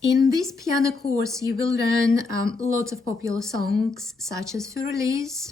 In this piano course, you will learn lots of popular songs such as Für Elise,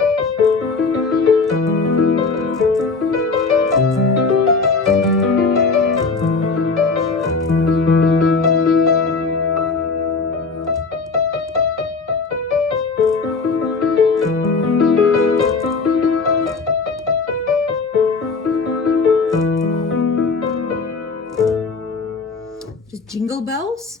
there's Jingle Bells,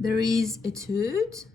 there is Etude,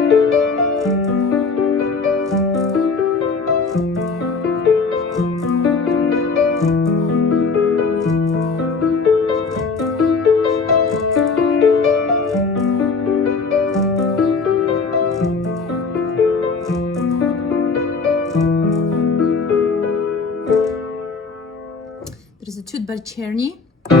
there is Etude by Czerny, and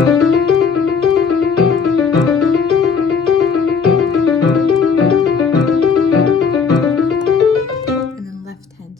then left hand.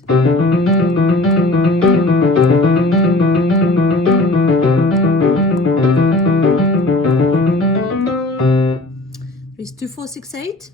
There is 2-4-6-8.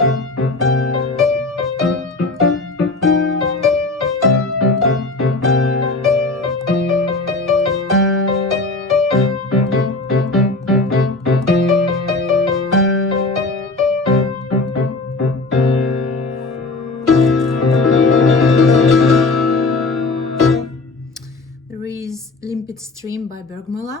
There is Limpid Stream by Bergmüller.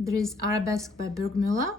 There is Arabesque by Bergmüller.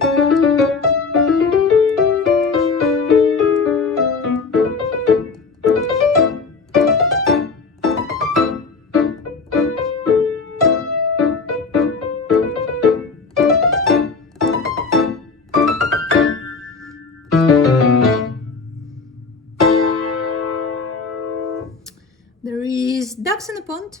There is Ducks in the Pond.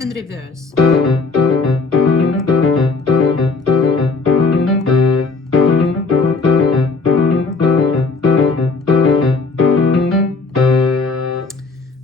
And reverse.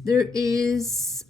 There is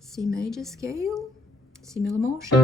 C major scale, similar motion.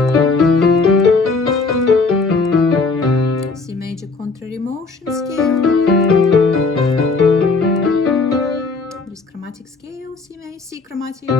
C major contrary motion scale. There is chromatic scale, C major, C chromatic.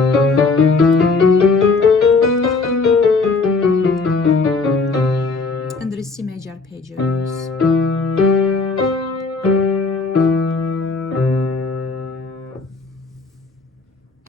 And there is C major arpeggios.